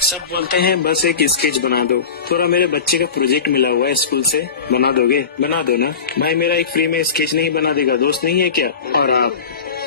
सब बोलते हैं बस एक स्केच बना दो। थोड़ा मेरे बच्चे का प्रोजेक्ट मिला हुआ है स्कूल से, बना दोगे? बना दो ना भाई, मेरा एक फ्री में स्केच नहीं बना देगा, दोस्त नहीं है क्या? और आप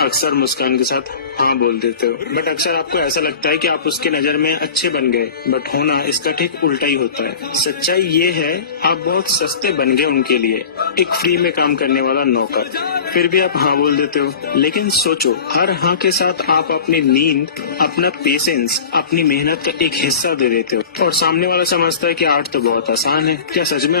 अक्सर मुस्कान के साथ हाँ बोल देते हो, बट अक्सर आपको ऐसा लगता है कि आप उसके नजर में अच्छे बन गए, बट होना इसका ठीक उल्टा ही होता है। सच्चाई ये है, आप बहुत सस्ते बन गए उनके लिए, एक फ्री में काम करने वाला नौकर। फिर भी आप हाँ बोल देते हो। लेकिन सोचो, हर हाँ के साथ आप अपनी नींद, अपना पेशेंस, अपनी मेहनत का एक हिस्सा दे देते हो, और सामने वाला समझता है कि आर्ट तो बहुत आसान है। क्या सच में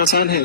आसान है?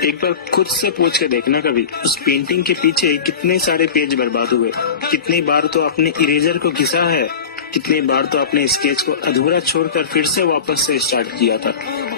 एक बार खुद से पूछ के देखना कभी, उस पेंटिंग के पीछे कितने सारे पेज बर्बाद हुए, कितनी बार तो अपने इरेजर को घिसा है, कितनी बार तो अपने स्केच को अधूरा छोड़कर फिर से वापस से स्टार्ट किया था।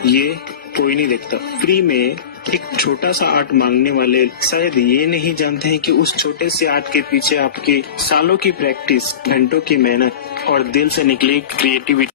ये कोई नहीं देखता। फ्री में एक छोटा सा आर्ट मांगने वाले शायद ये नहीं जानते हैं कि उस छोटे से आर्ट के पीछे आपके सालों की प्रैक्टिस, घंटों की मेहनत और दिल से निकली क्रिएटिविटी